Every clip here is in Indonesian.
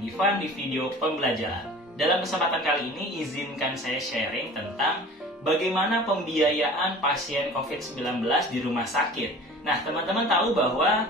Givan di video pembelajaran. Dalam kesempatan kali ini, izinkan saya sharing tentang bagaimana pembiayaan pasien COVID-19 di rumah sakit. Nah, teman-teman tahu bahwa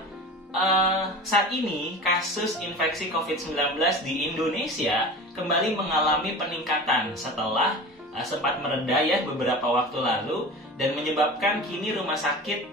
saat ini kasus infeksi COVID-19 di Indonesia kembali mengalami peningkatan setelah sempat mereda ya beberapa waktu lalu dan menyebabkan kini rumah sakit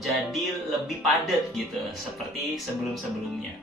jadi lebih padat gitu seperti sebelum-sebelumnya.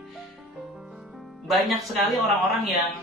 Banyak sekali orang-orang yang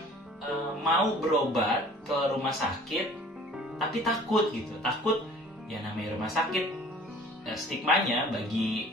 mau berobat ke rumah sakit tapi takut gitu. Takut ya, namanya rumah sakit stigmanya bagi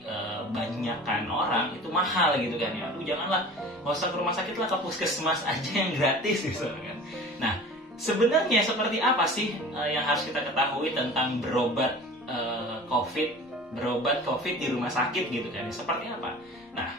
banyakan orang itu mahal gitu kan ya. Aduh, janganlah, nggak usah ke rumah sakit lah, ke puskesmas aja yang gratis gitu kan. Nah, sebenarnya seperti apa sih yang harus kita ketahui tentang berobat COVID di rumah sakit gitu kan? Seperti apa? Nah,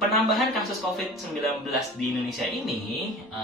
penambahan kasus COVID-19 di Indonesia ini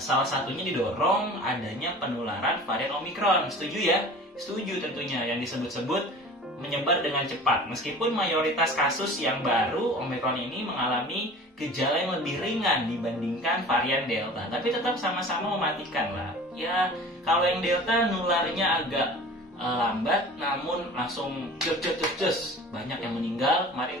salah satunya didorong adanya penularan varian Omicron. Setuju ya? Setuju tentunya, yang disebut-sebut menyebar dengan cepat. Meskipun mayoritas kasus yang baru Omicron ini mengalami gejala yang lebih ringan dibandingkan varian Delta, tapi tetap sama-sama mematikan lah. Ya, kalau yang Delta nularnya agak lambat, namun langsung cus, banyak yang meninggal kemarin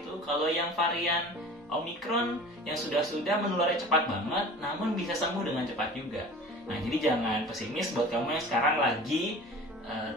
itu. Kalau yang varian Omicron yang sudah menularnya cepat banget, namun bisa sembuh dengan cepat juga. Nah, jadi jangan pesimis buat kamu yang sekarang lagi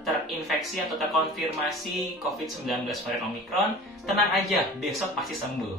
terinfeksi atau terkonfirmasi COVID-19 varian Omicron. Tenang aja, besok pasti sembuh.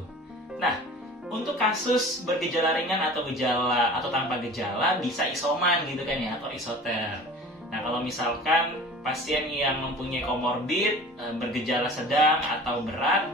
Nah, untuk kasus bergejala ringan atau tanpa gejala bisa isoman gitu kan ya, atau isoter. Nah, kalau misalkan pasien yang mempunyai komorbid, bergejala sedang atau berat,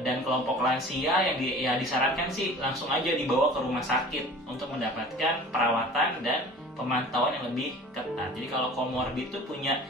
dan kelompok lansia yang disarankan sih langsung aja dibawa ke rumah sakit untuk mendapatkan perawatan dan pemantauan yang lebih ketat. Jadi kalau komorbid itu punya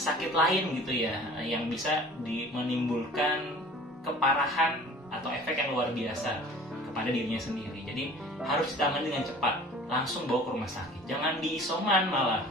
sakit lain gitu ya, yang bisa menimbulkan keparahan atau efek yang luar biasa kepada dirinya sendiri. Jadi harus ditangani dengan cepat, langsung bawa ke rumah sakit. Jangan diisoman malah.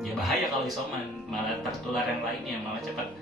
Ya bahaya kalau isoman, malah tertular yang lainnya, malah cepat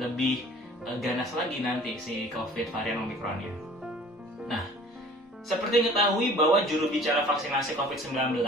lebih ganas lagi nanti si COVID varian Omicron-nya. Nah, seperti diketahui bahwa juru bicara vaksinasi COVID-19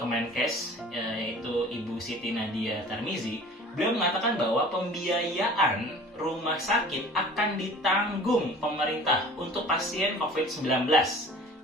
Kemenkes, yaitu Ibu Siti Nadia Tarmizi, beliau mengatakan bahwa pembiayaan rumah sakit akan ditanggung pemerintah untuk pasien COVID-19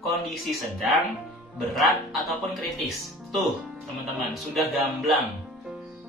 kondisi sedang, berat, ataupun kritis. Tuh, teman-teman, sudah gamblang.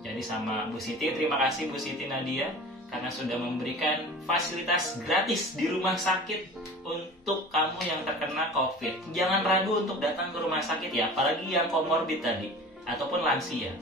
Jadi sama Bu Siti, terima kasih Bu Siti Nadia karena sudah memberikan fasilitas gratis di rumah sakit untuk kamu yang terkena COVID. Jangan ragu untuk datang ke rumah sakit ya, apalagi yang komorbid tadi ataupun lansia.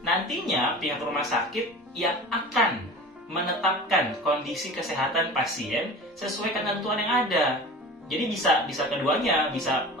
Nantinya pihak rumah sakit yang akan menetapkan kondisi kesehatan pasien sesuai ketentuan yang ada. Jadi bisa keduanya, bisa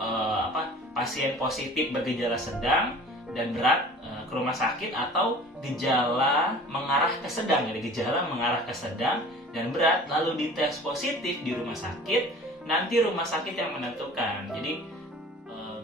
pasien positif bergejala sedang dan berat ke rumah sakit, atau gejala mengarah ke sedang, jadi gejala mengarah ke sedang dan berat lalu dites positif di rumah sakit, nanti rumah sakit yang menentukan. Jadi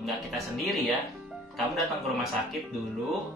nggak kita sendiri ya, kamu datang ke rumah sakit dulu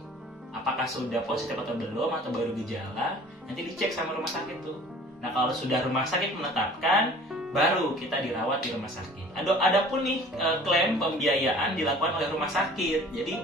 apakah sudah positif atau belum, atau baru gejala, nanti dicek sama rumah sakit tuh. Nah, kalau sudah rumah sakit menetapkan, baru kita dirawat di rumah sakit. Adapun nih klaim pembiayaan dilakukan oleh rumah sakit. Jadi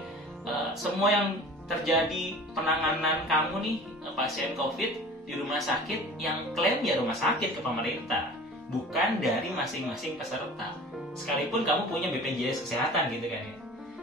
semua yang terjadi penanganan kamu nih pasien COVID di rumah sakit, yang klaim ya rumah sakit ke pemerintah, bukan dari masing-masing peserta. Sekalipun kamu punya BPJS kesehatan gitu kan ya.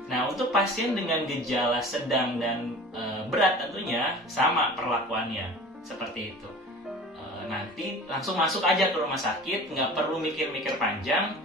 Nah, untuk pasien dengan gejala sedang dan berat tentunya sama perlakuannya seperti itu. Nanti langsung masuk aja ke rumah sakit, nggak perlu mikir-mikir panjang,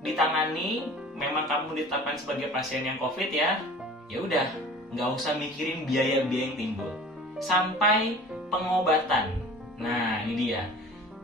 ditangani. Memang kamu ditetapkan sebagai pasien yang COVID ya, ya udah, nggak usah mikirin biaya-biaya yang timbul sampai pengobatan. Nah, ini dia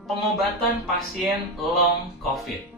pengobatan pasien long COVID.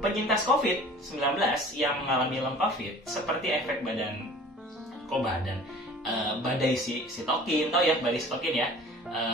Penyintas COVID-19 yang mengalami long COVID seperti efek badai sitokin, tau ya badai sitokin ya,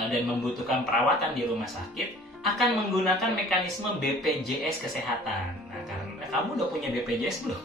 dan membutuhkan perawatan di rumah sakit, akan menggunakan mekanisme BPJS Kesehatan. Nah, karena kamu udah punya BPJS belum?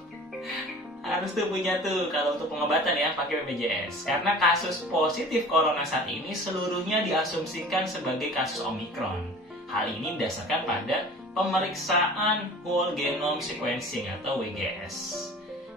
Harus tuh punya tuh kalau untuk pengobatan ya, pakai BPJS. Karena kasus positif corona saat ini seluruhnya diasumsikan sebagai kasus Omicron. Hal ini didasarkan pada pemeriksaan whole genome sequencing atau WGS.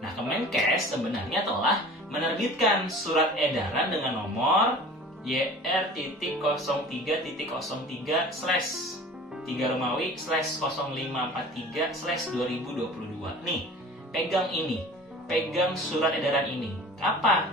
Nah, Kemenkes sebenarnya telah menerbitkan surat edaran dengan nomor YR.03.03/3 Romawi/0543/2022. Nih, pegang ini, pegang surat edaran ini. Apa?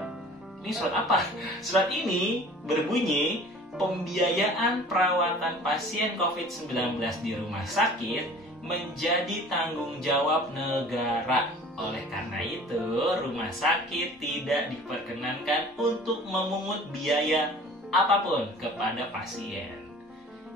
Ini surat apa? Surat ini berbunyi pembiayaan perawatan pasien COVID-19 di rumah sakit menjadi tanggung jawab negara. Oleh karena itu, rumah sakit tidak diperkenankan untuk memungut biaya apapun kepada pasien.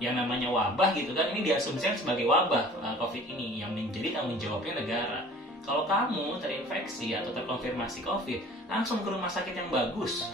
Yang namanya wabah gitu kan, ini diasumsikan sebagai wabah COVID ini yang menjadi tanggung jawabnya negara. Kalau kamu terinfeksi atau terkonfirmasi COVID, langsung ke rumah sakit yang bagus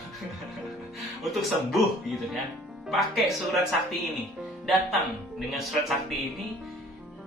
untuk sembuh gitu kan. Pakai surat sakti ini, datang dengan surat sakti ini,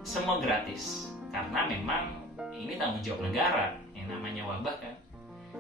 semua gratis. Karena memang ini tanggung jawab negara, yang namanya wabah kan.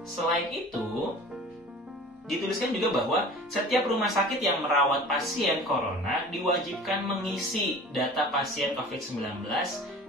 Selain itu, dituliskan juga bahwa setiap rumah sakit yang merawat pasien corona diwajibkan mengisi data pasien COVID-19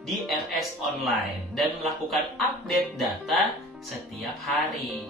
di RS Online dan melakukan update data setiap hari.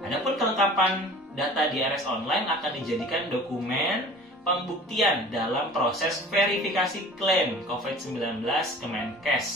Adapun kelengkapan data di RS Online akan dijadikan dokumen pembuktian dalam proses verifikasi klaim COVID-19 Kemenkes.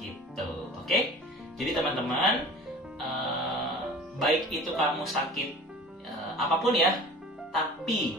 Gitu, oke? Jadi teman-teman, baik itu kamu sakit apapun ya, tapi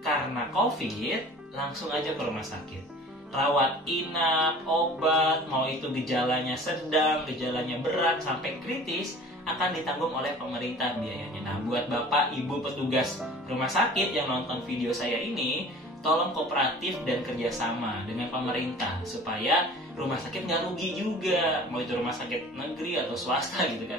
karena COVID, langsung aja ke rumah sakit. Rawat inap, obat, mau itu gejalanya sedang, gejalanya berat, sampai kritis, akan ditanggung oleh pemerintah biayanya. Nah, buat Bapak, Ibu petugas rumah sakit yang nonton video saya ini, tolong kooperatif dan kerjasama dengan pemerintah, supaya rumah sakit nggak rugi juga, mau itu rumah sakit negeri atau swasta gitu kan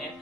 ya.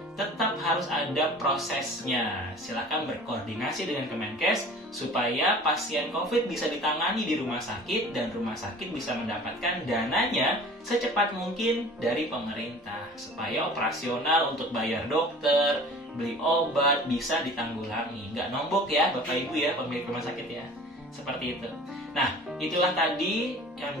Tetap harus ada prosesnya. Silakan berkoordinasi dengan Kemenkes supaya pasien COVID bisa ditangani di rumah sakit dan rumah sakit bisa mendapatkan dananya secepat mungkin dari pemerintah supaya operasional untuk bayar dokter, beli obat bisa ditanggulangi. Nggak nombok ya Bapak Ibu ya, pemilik rumah sakit ya. Seperti itu. Nah, itulah tadi yang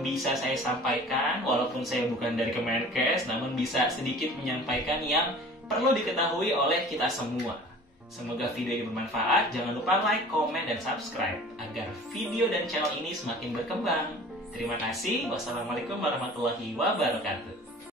bisa saya sampaikan, walaupun saya bukan dari Kemenkes, namun bisa sedikit menyampaikan yang perlu diketahui oleh kita semua. Semoga video ini bermanfaat. Jangan lupa like, komen, dan subscribe agar video dan channel ini semakin berkembang. Terima kasih. Wassalamualaikum warahmatullahi wabarakatuh.